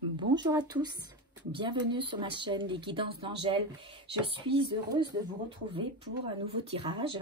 Bonjour à tous, bienvenue sur ma chaîne Les Guidances d'Angèle. Je suis heureuse de vous retrouver pour un nouveau tirage.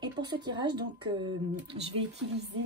Et pour ce tirage, donc, je vais utiliser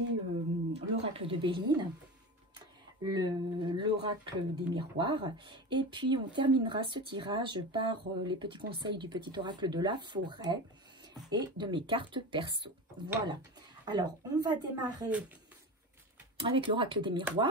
l'oracle de Béline, l'oracle des miroirs. Et puis, on terminera ce tirage par les petits conseils du petit oracle de la forêt et de mes cartes perso. Voilà. Alors, on va démarrer avec l'oracle des miroirs.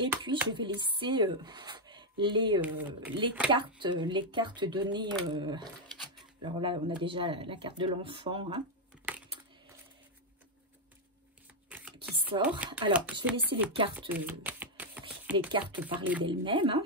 Et puis, je vais laisser les cartes données. Alors là, on a déjà la carte de l'enfant qui sort. Alors, je vais laisser les cartes parler d'elles-mêmes.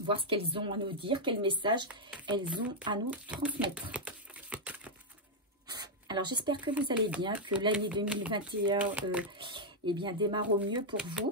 Voir ce qu'elles ont à nous dire, quel message elles ont à nous transmettre. Alors, j'espère que vous allez bien, que l'année 2021 eh bien, démarre au mieux pour vous.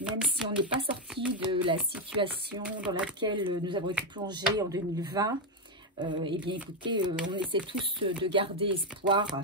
Même si on n'est pas sorti de la situation dans laquelle nous avons été plongés en 2020, eh bien, écoutez, on essaie tous de garder espoir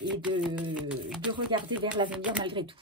et de regarder vers l'avenir malgré tout.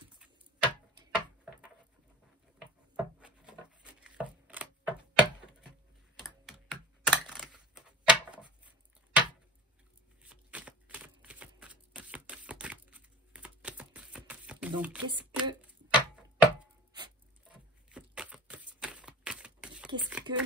Donc, qu'est-ce que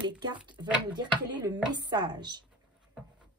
les cartes veulent nous dire? Quel est le message?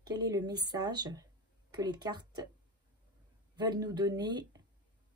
Quel est le message que les cartes veulent nous donner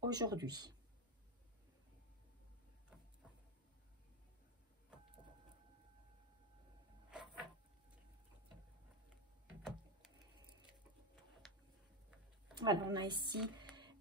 aujourd'hui? Alors, on a ici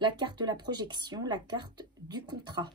la carte de la projection, la carte du contrat.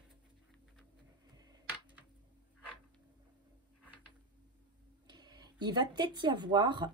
Il va peut-être y avoir,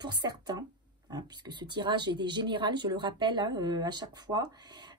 pour certains, puisque ce tirage est général, je le rappelle à chaque fois,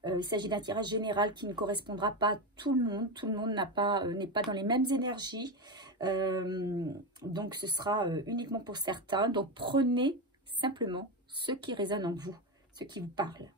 il s'agit d'un tirage général qui ne correspondra pas à tout le monde. Tout le monde n'est pas dans les mêmes énergies. Donc, ce sera uniquement pour certains. Donc, prenez simplement ce qui résonne en vous, ce qui vous parle.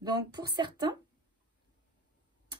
Donc, pour certains,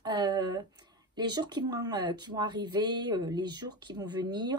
les jours qui vont arriver, les jours qui vont venir,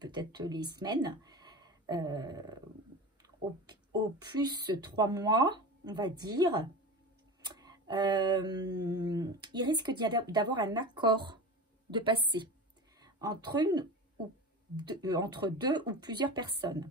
peut-être les semaines, au plus 3 mois, on va dire, il risque d'avoir un accord de passé entre deux ou plusieurs personnes.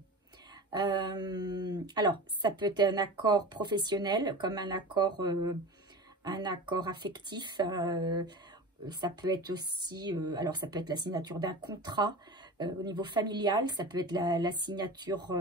Alors, ça peut être un accord professionnel, comme un accord affectif. Ça peut être aussi, alors ça peut être la signature d'un contrat au niveau familial. Ça peut être la signature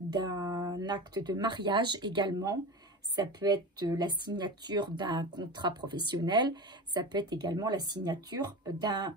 d'un acte de mariage également. Ça peut être la signature d'un contrat professionnel. Ça peut être également la signature d'un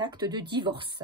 acte de divorce.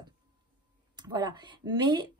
Voilà, mais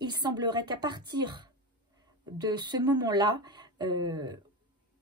il semblerait qu'à partir de ce moment-là,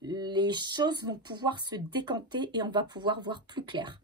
les choses vont pouvoir se décanter et on va pouvoir voir plus clair.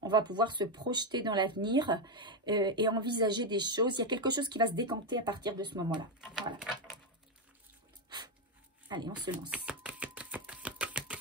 On va pouvoir se projeter dans l'avenir et envisager des choses. Il y a quelque chose qui va se décanter à partir de ce moment-là. Voilà. Allez, on se lance.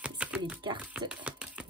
Qu'est-ce que les cartes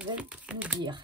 veulent nous dire ?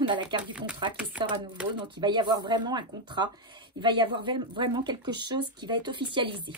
On a la carte du contrat qui sort à nouveau. Donc, il va y avoir vraiment un contrat. Il va y avoir vraiment quelque chose qui va être officialisé.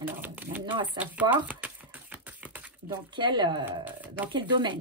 Alors, maintenant, à savoir dans quel domaine.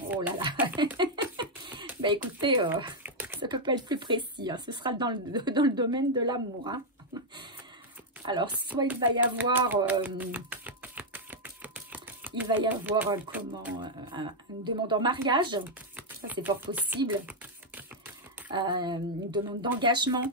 Oh là là. Ben, écoutez, ça ne peut pas être plus précis. Ce sera dans le domaine de l'amour. Alors, soit il va y avoir... une demande en mariage, ça c'est fort possible, une demande d'engagement,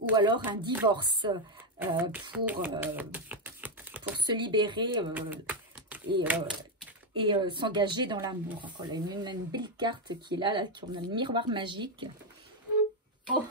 ou alors un divorce pour se libérer et s'engager dans l'amour. Voilà, une belle carte qui est là, qui on a le miroir magique. Oh.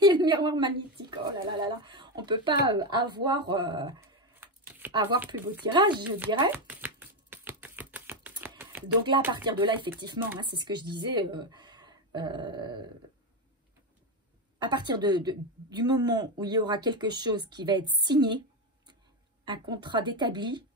Il y a le miroir magnétique. Oh là là là là. On ne peut pas avoir plus beau tirage, je dirais. Donc là, à partir de là, effectivement, c'est ce que je disais, à partir du moment où il y aura quelque chose qui va être signé, un contrat d'établi,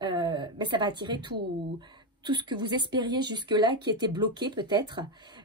ben ça va attirer tout ce que vous espériez jusque-là, qui était bloqué peut-être,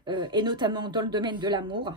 et notamment dans le domaine de l'amour.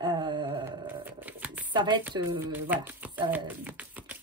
Ça va être, voilà,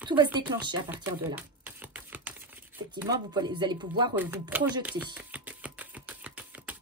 tout va se déclencher à partir de là. Effectivement, vous allez pouvoir vous projeter.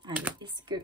Allez, est-ce que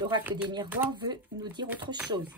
l'oracle des miroirs veut nous dire autre chose?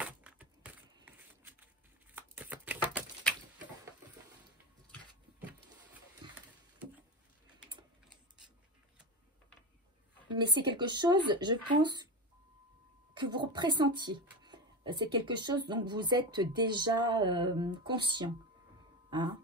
Mais c'est quelque chose, je pense, que vous pressentiez. C'est quelque chose dont vous êtes déjà conscient. Hein.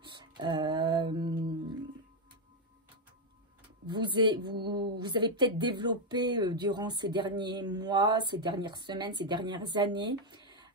Vous avez peut-être développé durant ces derniers mois, ces dernières semaines, ces dernières années,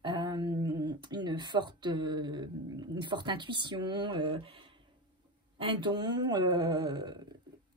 une forte intuition, un don,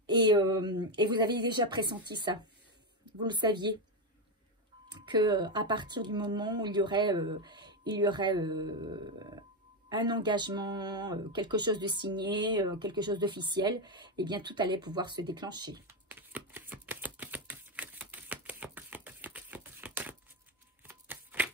et vous avez déjà pressenti ça. Vous le saviez, que à partir du moment où il y aurait un engagement, quelque chose de signé, quelque chose d'officiel, eh bien tout allait pouvoir se déclencher.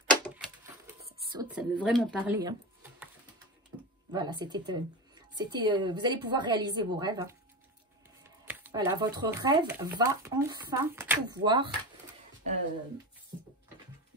Ça saute, ça veut vraiment parler. Hein. Voilà, vous allez pouvoir réaliser vos rêves. Hein. Voilà, votre rêve va enfin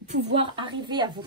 pouvoir arriver à vous.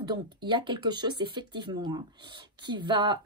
Donc, il y a quelque chose, effectivement, hein, qui va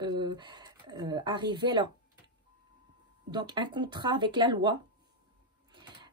arriver. Alors, donc, un contrat avec la loi.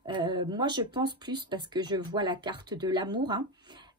Moi, je pense plus, parce que je vois la carte de l'amour, hein,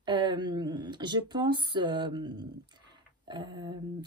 je pense,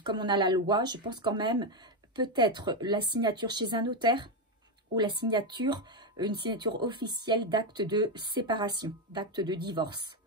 comme on a la loi, je pense quand même, peut-être la signature chez un notaire, ou une signature officielle d'acte de séparation, d'acte de divorce,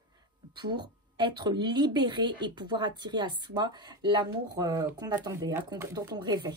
pour être libéré et pouvoir attirer à soi l'amour qu'on attendait, hein, dont on rêvait.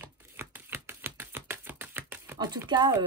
En tout cas,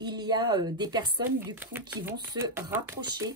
il y a des personnes du coup qui vont se rapprocher.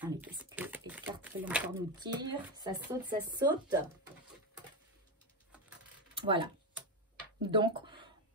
Allez, qu'est-ce que les cartes veulent encore nous dire? Ça saute, ça saute. Voilà. Donc,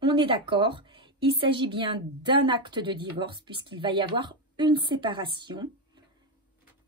on est d'accord. Il s'agit bien d'un acte de divorce, puisqu'il va y avoir une séparation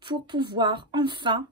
pour pouvoir enfin,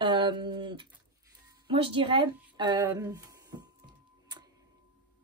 moi je dirais,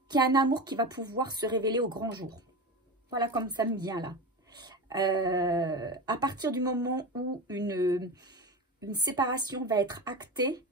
qu'il y a un amour qui va pouvoir se révéler au grand jour. Voilà comme ça me vient là. À partir du moment où une séparation va être actée,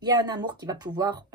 il y a un amour qui va pouvoir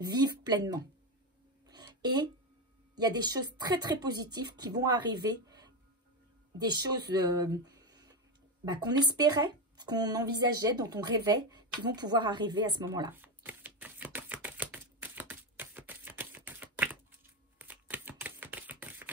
vivre pleinement. Et il y a des choses très très positives qui vont arriver, des choses qu'on espérait, qu'on envisageait, dont on rêvait, qui vont pouvoir arriver à ce moment-là.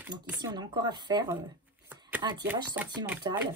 Donc ici, on a encore à faire un tirage sentimental.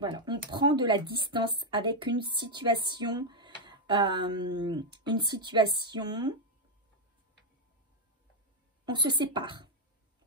Voilà, on prend de la distance avec une situation, on se sépare.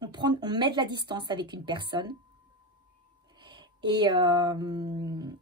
On met de la distance avec une personne et on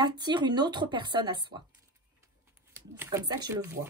attire une autre personne à soi. C'est comme ça que je le vois.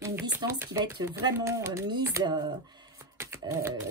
Il y a une distance qui va être vraiment mise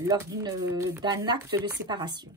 lors d'un acte de séparation.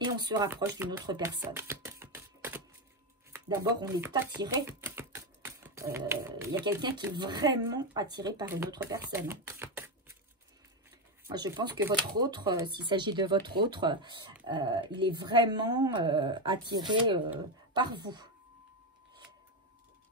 Et on se rapproche d'une autre personne. D'abord, on est attiré. Il y a quelqu'un qui est vraiment attiré par une autre personne. Moi, je pense que votre autre, s'il s'agit de votre autre, il est vraiment attiré par vous.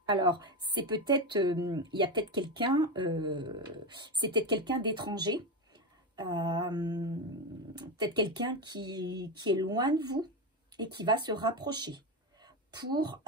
Alors, c'est peut-être, il y a peut-être quelqu'un, c'est peut-être quelqu'un d'étranger, peut-être quelqu'un qui est loin de vous, et qui va se rapprocher pour...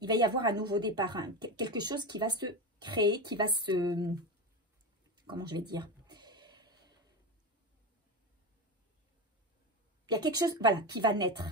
il va y avoir un nouveau départ, hein, quelque chose qui va se créer, qui va se... Comment je vais dire? Il y a quelque chose, voilà, qui va naître.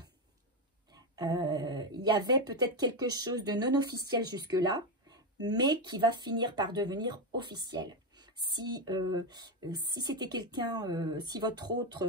Il y avait peut-être quelque chose de non officiel jusque-là, mais qui va finir par devenir officiel. Si c'était quelqu'un, si votre autre,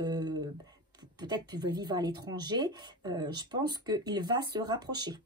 peut-être pouvait vivre à l'étranger, je pense qu'il va se rapprocher.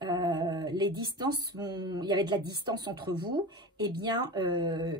Les distances il y avait de la distance entre vous, eh bien,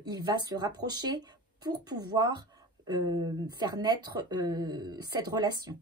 il va se rapprocher pour pouvoir faire naître cette relation,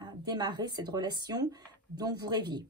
hein, démarrer cette relation dont vous rêviez.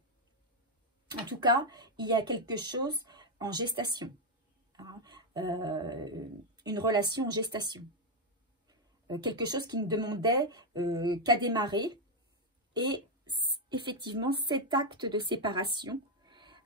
En tout cas, il y a quelque chose en gestation, hein, une relation en gestation, quelque chose qui ne demandait qu'à démarrer, et effectivement, cet acte de séparation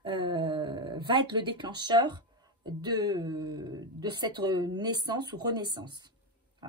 va être le déclencheur de cette naissance ou renaissance.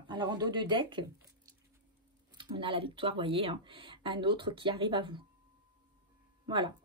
Alors, en dos de deck, on a la victoire, vous voyez, hein, un autre qui arrive à vous. Voilà.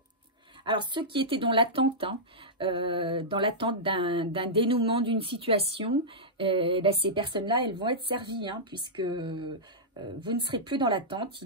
Alors, ceux qui étaient dans l'attente, hein, dans l'attente d'un dénouement d'une situation, ben, ces personnes-là, elles vont être servies, hein, puisque vous ne serez plus dans l'attente.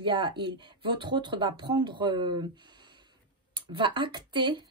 Votre autre va prendre, va acter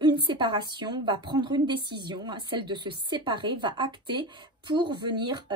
une séparation, va prendre une décision, hein, celle de se séparer, va acter pour venir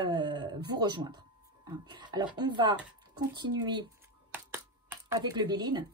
vous rejoindre. Hein. Alors, on va continuer avec le Béline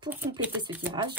pour compléter ce tirage.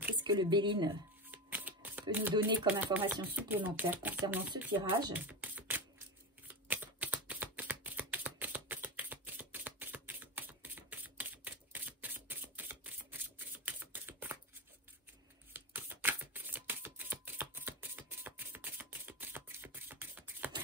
Qu'est-ce que le Béline peut nous donner comme information supplémentaire concernant ce tirage?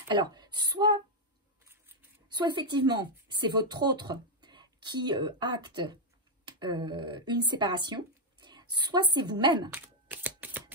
Alors, soit effectivement, c'est votre autre qui acte une séparation, soit c'est vous-même.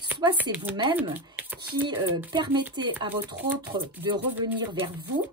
Soit c'est vous-même qui permettez à votre autre de revenir vers vous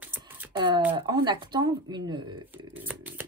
en actant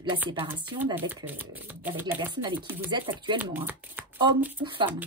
la séparation avec la personne avec qui vous êtes actuellement, hein, homme ou femme.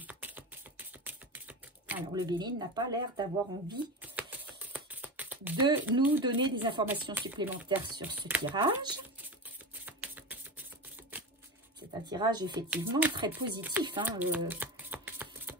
Alors, le Béline n'a pas l'air d'avoir envie de nous donner des informations supplémentaires sur ce tirage. C'est un tirage effectivement très positif, hein,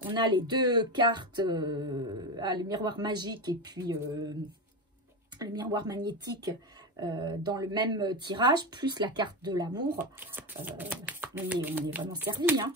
on a les deux cartes, le miroir magique et puis le miroir magnétique dans le même tirage, plus la carte de l'amour. On est vraiment servi, hein.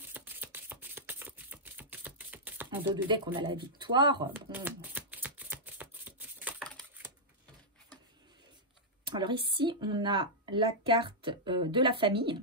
En dos de deck, on a la victoire. Bon. Alors ici, on a la carte de la famille.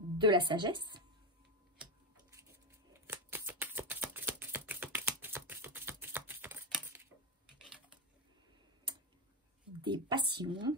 De la sagesse. Des passions.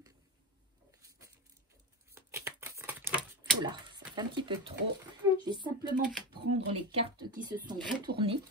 Oula, ça fait un petit peu trop. Je vais simplement prendre les cartes qui se sont retournées.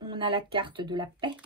On a la carte de la paix.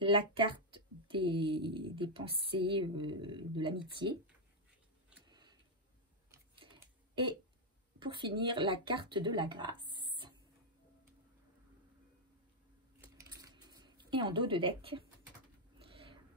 La carte des pensées, de l'amitié. Et pour finir, la carte de la grâce. Et en dos de deck,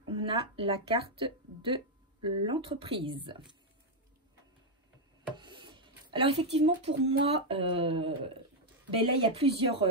on a la carte de l'entreprise. Alors effectivement, pour moi, ben là, il y a plusieurs...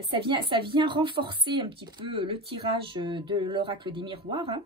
ça vient renforcer un petit peu le tirage de l'oracle des miroirs, hein.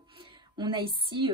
On a ici,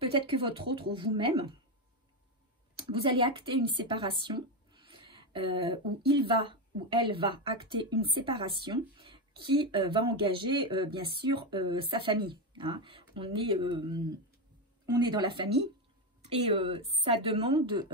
peut-être que votre autre ou vous-même, vous allez acter une séparation, où il va ou elle va acter une séparation qui va engager, bien sûr, sa famille, hein. On est dans la famille Et ça demande,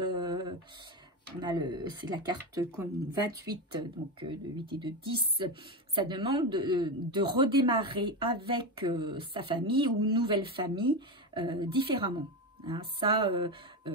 c'est la carte comme 28, donc de 8 et de 10, ça demande de redémarrer avec sa famille ou une nouvelle famille différemment. Hein, ça,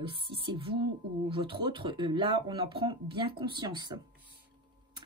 si c'est vous ou votre autre, là, on en prend bien conscience.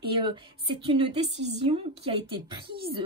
Et c'est une décision qui a été prise,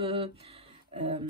ça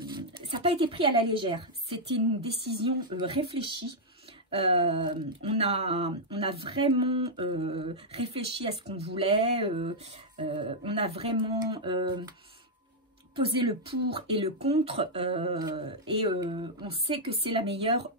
n'a pas été pris à la légère, c'était une décision réfléchie. On a vraiment réfléchi à ce qu'on voulait, on a vraiment pesé le pour et le contre, et on sait que c'est la meilleure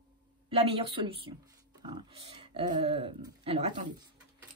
solution. Hein. Alors, attendez,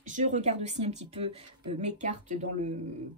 je regarde aussi un petit peu mes cartes dans le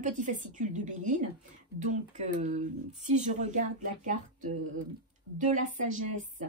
petit fascicule de Béline. Donc, si je regarde la carte de la sagesse,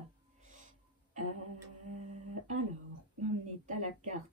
alors, on est à la carte.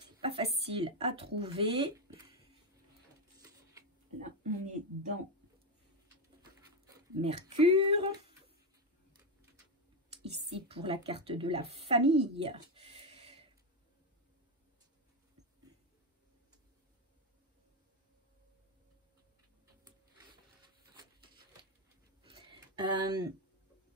C'est pas facile à trouver. Là, on est dans Mercure. Ici, pour la carte de la famille.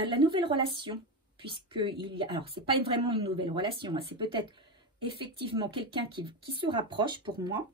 La nouvelle relation, puisqu'il y a, alors c'est pas vraiment une nouvelle relation, hein, c'est peut-être effectivement quelqu'un qui se rapproche pour moi,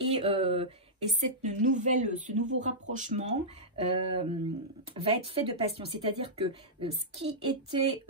et ce nouveau rapprochement va être fait de passion, c'est-à-dire que ce qui était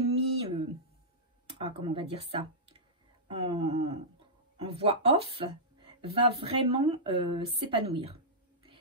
mis, comment on va dire ça, en voix off, va vraiment s'épanouir.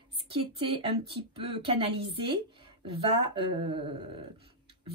Ce qui était un petit peu canalisé va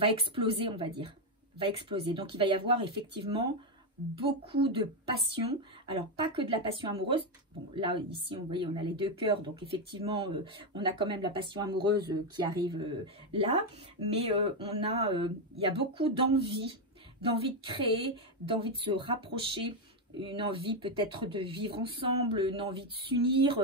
exploser, on va dire. Va exploser. Donc, il va y avoir effectivement beaucoup de passion. Alors, pas que de la passion amoureuse. Bon, là, ici, vous voyez, on a les deux cœurs. Donc, effectivement, on a quand même la passion amoureuse qui arrive là. Mais il y a beaucoup d'envie de créer, d'envie de se rapprocher, une envie peut-être de vivre ensemble, une envie de s'unir.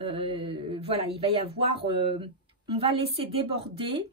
Voilà, il va y avoir, on va laisser déborder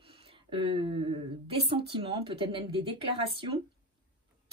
des sentiments, peut-être même des déclarations.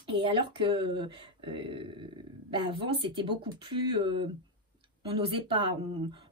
Et alors que avant, c'était beaucoup plus, on n'osait pas,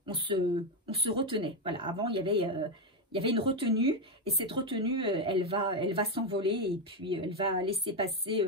on se retenait. Voilà, avant, il y avait une retenue, et cette retenue, elle va s'envoler, et puis elle va laisser passer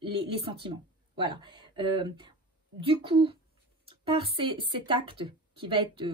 les sentiments. Voilà. Du coup, par cet acte qui va être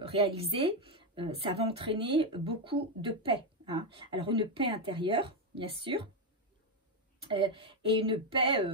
réalisé, ça va entraîner beaucoup de paix. Hein. Alors, une paix intérieure, bien sûr, et une paix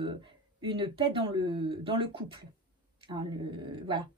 dans le couple. Hein, voilà.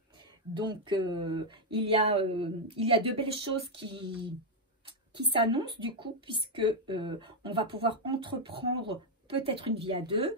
Donc, il y a de belles choses qui s'annoncent, du coup, puisque on va pouvoir entreprendre peut-être une vie à deux,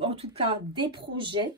en tout cas des projets.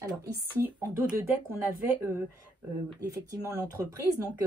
Alors ici, en dos de deck, on avait effectivement l'entreprise. Donc,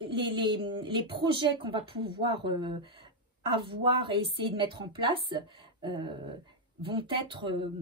les projets qu'on va pouvoir avoir et essayer de mettre en place vont être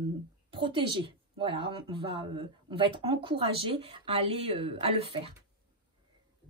protégés. Voilà, on va être encouragé à le faire.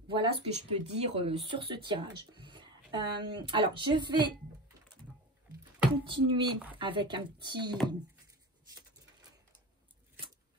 Voilà ce que je peux dire sur ce tirage. Alors, je vais continuer avec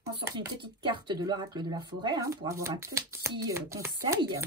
en sortant une petite carte de l'oracle de la forêt, hein, pour avoir un petit conseil.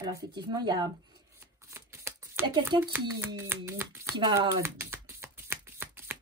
Alors, effectivement, il y a quelqu'un qui va,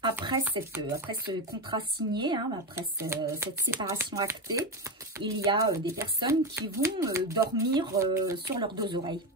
après ce contrat signé, hein, après cette séparation actée, il y a des personnes qui vont dormir sur leurs deux oreilles.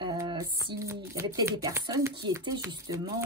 Il y avait peut-être des personnes qui étaient justement,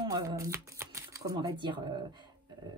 comment on va dire,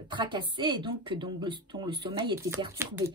tracassé et donc dont le sommeil était perturbé.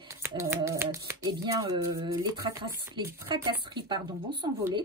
Eh bien, les tracasseries pardon, vont s'envoler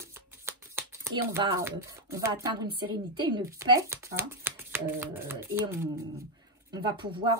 et on va atteindre une sérénité, une paix, hein, et on va pouvoir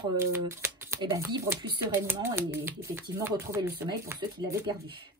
eh ben, vivre plus sereinement et effectivement retrouver le sommeil pour ceux qui l'avaient perdu.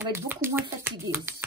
On va être beaucoup moins fatigué aussi.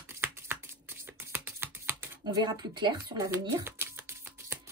On verra plus clair sur l'avenir.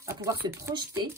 On va pouvoir se projeter.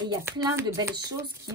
Et il y a plein de belles choses qui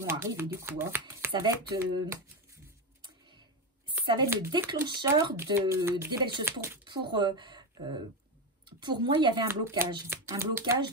vont arriver du coup. Hein. Ça va être le déclencheur des belles choses. Pour moi, il y avait un blocage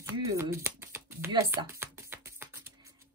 dû à ça.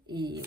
Et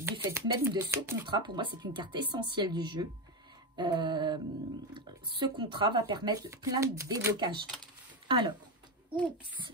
du fait même de ce contrat, pour moi, c'est une carte essentielle du jeu. Ce contrat va permettre plein de déblocages. Alors, oups.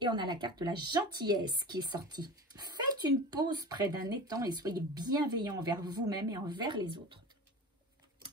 Et on a la carte de la gentillesse qui est sortie. Faites une pause près d'un étang et soyez bienveillant envers vous-même et envers les autres.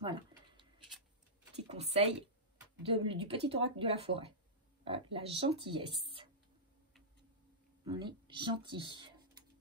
Voilà. Petit conseil du petit oracle de la forêt. La gentillesse. On est gentil.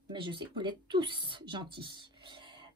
Mais je sais que vous l'êtes tous gentils.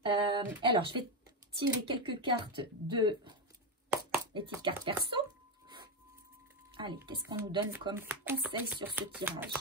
Alors, je vais tirer quelques cartes de les petites cartes perso. Allez, qu'est-ce qu'on nous donne comme conseil sur ce tirage?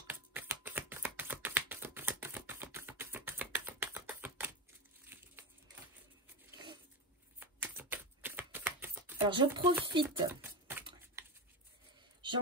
Alors, j'en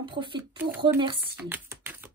profite pour remercier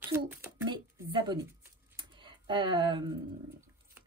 tous mes abonnés.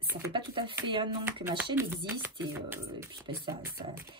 Ça fait pas tout à fait un an que ma chaîne existe et puis ben,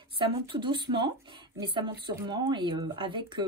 ça monte tout doucement, mais ça monte sûrement et avec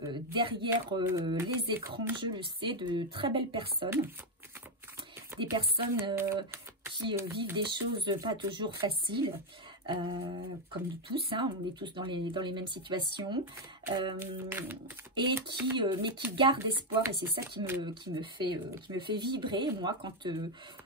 derrière les écrans, je le sais, de très belles personnes. Des personnes qui vivent des choses pas toujours faciles, comme nous tous, hein, on est tous dans les mêmes situations, et mais qui gardent espoir, et c'est ça qui me fait vibrer, moi, quand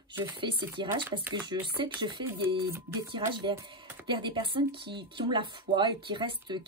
je fais ces tirages, parce que je sais que je fais des tirages vers des personnes qui ont la foi et qui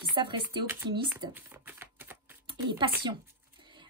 savent rester optimistes et patients.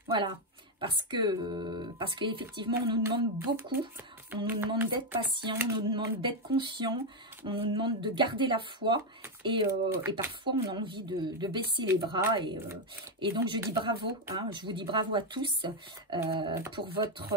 Voilà. Parce que effectivement, on nous demande beaucoup, on nous demande d'être patient, on nous demande d'être conscient, on nous demande de garder la foi et parfois on a envie de baisser les bras et donc je dis bravo, hein, je vous dis bravo à tous pour votre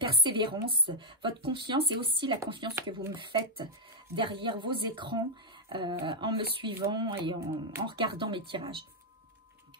persévérance, votre confiance et aussi la confiance que vous me faites derrière vos écrans en me suivant et en regardant mes tirages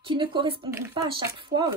qui ne correspondront pas à chaque fois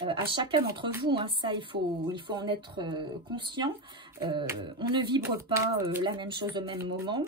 à chacun d'entre vous, hein, ça il faut en être conscient. On ne vibre pas la même chose au même moment,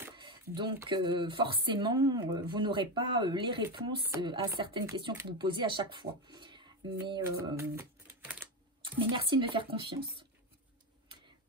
donc forcément vous n'aurez pas les réponses à certaines questions que vous posez à chaque fois. Mais merci de me faire confiance.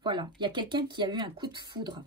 Voilà, il y a quelqu'un qui a eu un coup de foudre.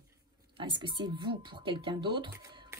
Est-ce que c'est vous pour quelqu'un d'autre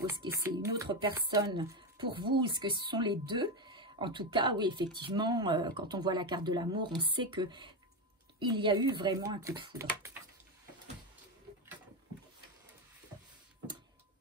ou est-ce que c'est une autre personne pour vous? Est-ce que ce sont les deux? En tout cas, oui, effectivement, quand on voit la carte de l'amour, on sait qu'il y a eu vraiment un coup de foudre.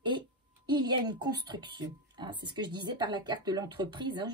Et il y a une construction. Hein, c'est ce que je disais par la carte de l'entreprise. Hein,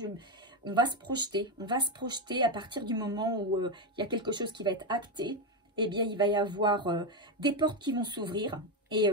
on va se projeter. On va se projeter à partir du moment où il y a quelque chose qui va être acté. Eh bien, il va y avoir des portes qui vont s'ouvrir. Et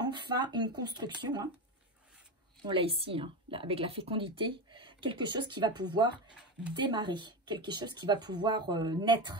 enfin, une construction. Hein. On l'a ici, hein, là, avec la fécondité. Quelque chose qui va pouvoir démarrer, quelque chose qui va pouvoir naître.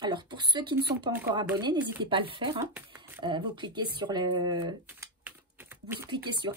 Alors, pour ceux qui ne sont pas encore abonnés, n'hésitez pas à le faire. Hein. Vous cliquez sur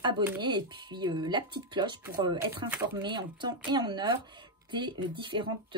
abonner et puis la petite cloche pour être informé en temps et en heure des différentes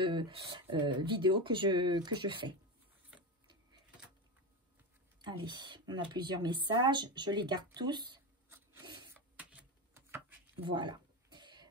vidéos que je fais. Allez, on a plusieurs messages. Je les garde tous. Voilà.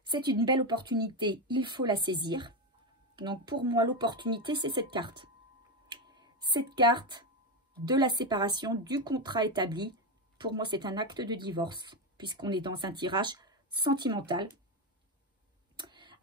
C'est une belle opportunité. Il faut la saisir. Donc, pour moi, l'opportunité, c'est cette carte. Cette carte de la séparation, du contrat établi. Pour moi, c'est un acte de divorce, puisqu'on est dans un tirage sentimental.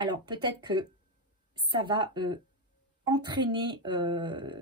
Alors, peut-être que ça va entraîner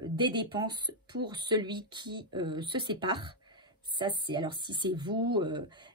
des dépenses pour celui qui se sépare. Ça, c'est, alors si c'est vous,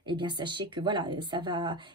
eh bien sachez que voilà,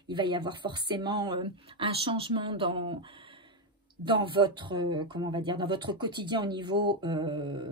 il va y avoir forcément un changement dans votre, comment on va dire, dans votre quotidien au niveau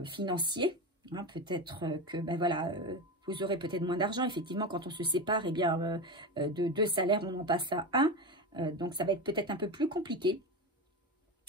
financier. Hein, peut-être que, ben voilà, vous aurez peut-être moins d'argent. Effectivement, quand on se sépare, eh bien, de 2 salaires, on en passe à 1. Donc, ça va être peut-être un peu plus compliqué.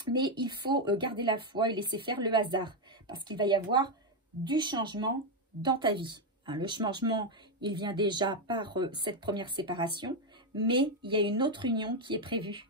Mais il faut garder la foi et laisser faire le hasard. Parce qu'il va y avoir du changement dans ta vie. Hein, le changement, il vient déjà par cette première séparation. Mais il y a une autre union qui est prévue.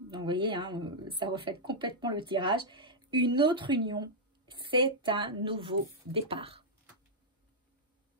Donc, vous voyez, hein, ça reflète complètement le tirage. Une autre union, c'est un nouveau départ.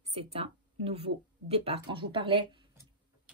C'est un nouveau départ. Quand je vous parlais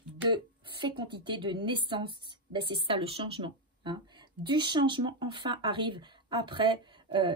de fécondité, de naissance, ben c'est ça le changement. Hein. Du changement, enfin, arrive après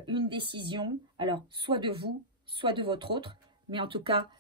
une décision. Alors, soit de vous, soit de votre autre. Mais en tout cas,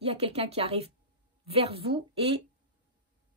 il y a quelqu'un qui arrive vers vous et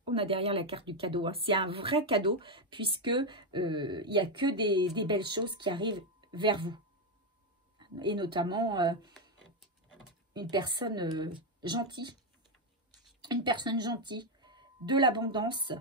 on a derrière la carte du cadeau. Hein. C'est un vrai cadeau puisque il n'y a que des belles choses qui arrivent vers vous. Et notamment une personne gentille. Une personne gentille, de l'abondance,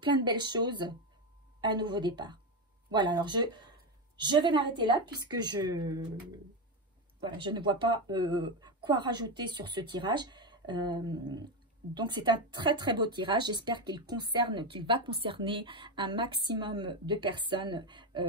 plein de belles choses, un nouveau départ. Voilà, alors je vais m'arrêter là puisque voilà, je ne vois pas quoi rajouter sur ce tirage. Donc, c'est un très, très beau tirage. J'espère qu'il va concerner un maximum de personnes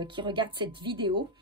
qui regardent cette vidéo.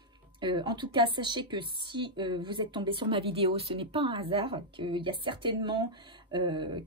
En tout cas, sachez que si vous êtes tombé sur ma vidéo, ce n'est pas un hasard, qu'il y a certainement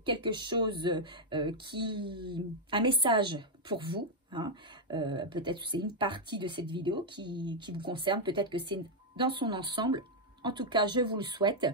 quelque chose un message pour vous. Hein. Peut-être que c'est une partie de cette vidéo qui vous concerne, peut-être que c'est dans son ensemble. En tout cas, je vous le souhaite.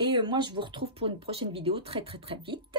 Et moi, je vous retrouve pour une prochaine vidéo très, très, très vite.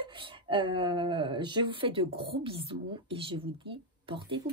Je vous fais de gros bisous et je vous dis, portez-vous bien.